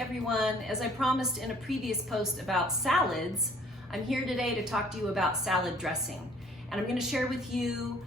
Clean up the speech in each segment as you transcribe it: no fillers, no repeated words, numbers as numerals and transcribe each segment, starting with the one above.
everyone. As I promised in a previous post about salads, I'm here today to talk to you about salad dressing. And I'm going to share with you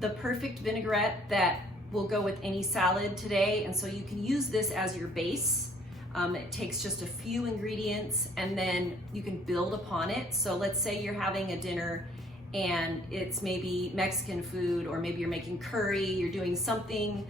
the perfect vinaigrette that will go with any salad today. And so you can use this as your base. It takes just a few ingredients and then you can build upon it. So let's say you're having a dinner and it's maybe Mexican food, or maybe you're making curry, you're doing something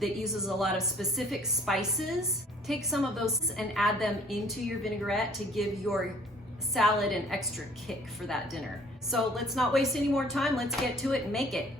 that uses a lot of specific spices. Take some of those and add them into your vinaigrette to give your salad an extra kick for that dinner. So let's not waste any more time, let's get to it and make it.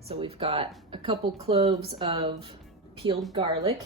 So we've got a couple cloves of peeled garlic.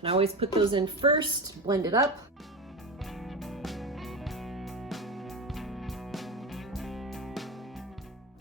And I always put those in first, blend it up.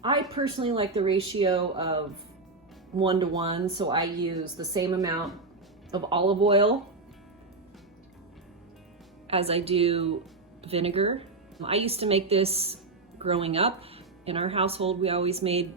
I personally like the ratio of 1:1, so I use the same amount of olive oil as I do vinegar. I used to make this growing up. In our household, we always made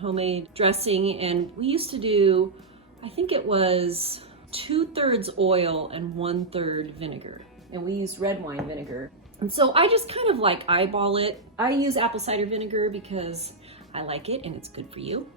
homemade dressing, and we used to do, I think it was 2/3 oil and 1/3 vinegar, and we used red wine vinegar. And so I just kind of like eyeball it. I use apple cider vinegar because I like it and it's good for you.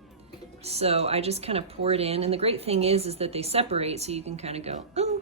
So I just kind of pour it in, and the great thing is that they separate, so you can kind of go, oh,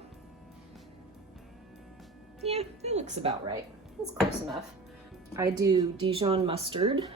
yeah, that looks about right. That's close enough. I do Dijon mustard.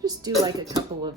Just do like a couple of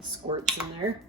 squirts in there.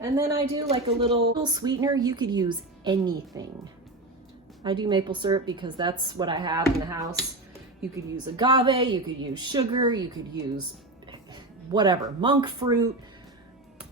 And then I do like a little sweetener. You could use anything. I do maple syrup because that's what I have in the house. You could use agave, you could use sugar, you could use whatever, monk fruit,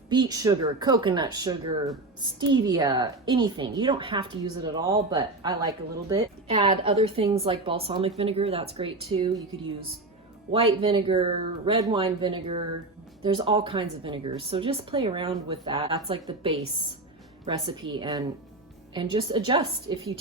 beet sugar, coconut sugar, stevia, anything. You don't have to use it at all, but I like a little bit. Add other things like balsamic vinegar, that's great too. You could use white vinegar, red wine vinegar. There's all kinds of vinegars, so just play around with that. That's like the base recipe, and just adjust. If you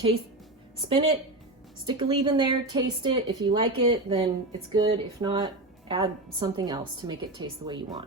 spin it, stick a leaf in there, taste it. If you like it, then it's good. If not, add something else to make it taste the way you want.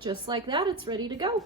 Just like that, it's ready to go.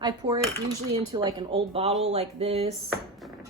I pour it usually into like an old bottle like this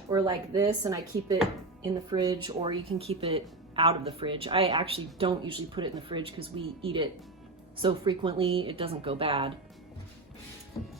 or like this, and I keep it in the fridge, or you can keep it out of the fridge. I actually don't usually put it in the fridge because we eat it so frequently it doesn't go bad.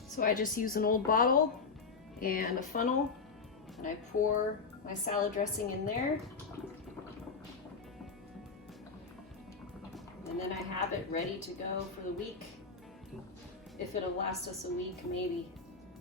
So I just use an old bottle and a funnel, and I pour my salad dressing in there. And then I have it ready to go for the week. If it'll last us a week, maybe.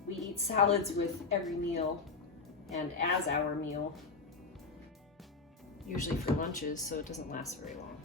We eat salads with every meal and as our meal. Usually for lunches, so it doesn't last very long.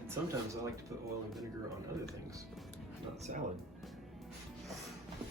And sometimes I like to put oil and vinegar on other things, not salad.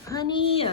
Honey,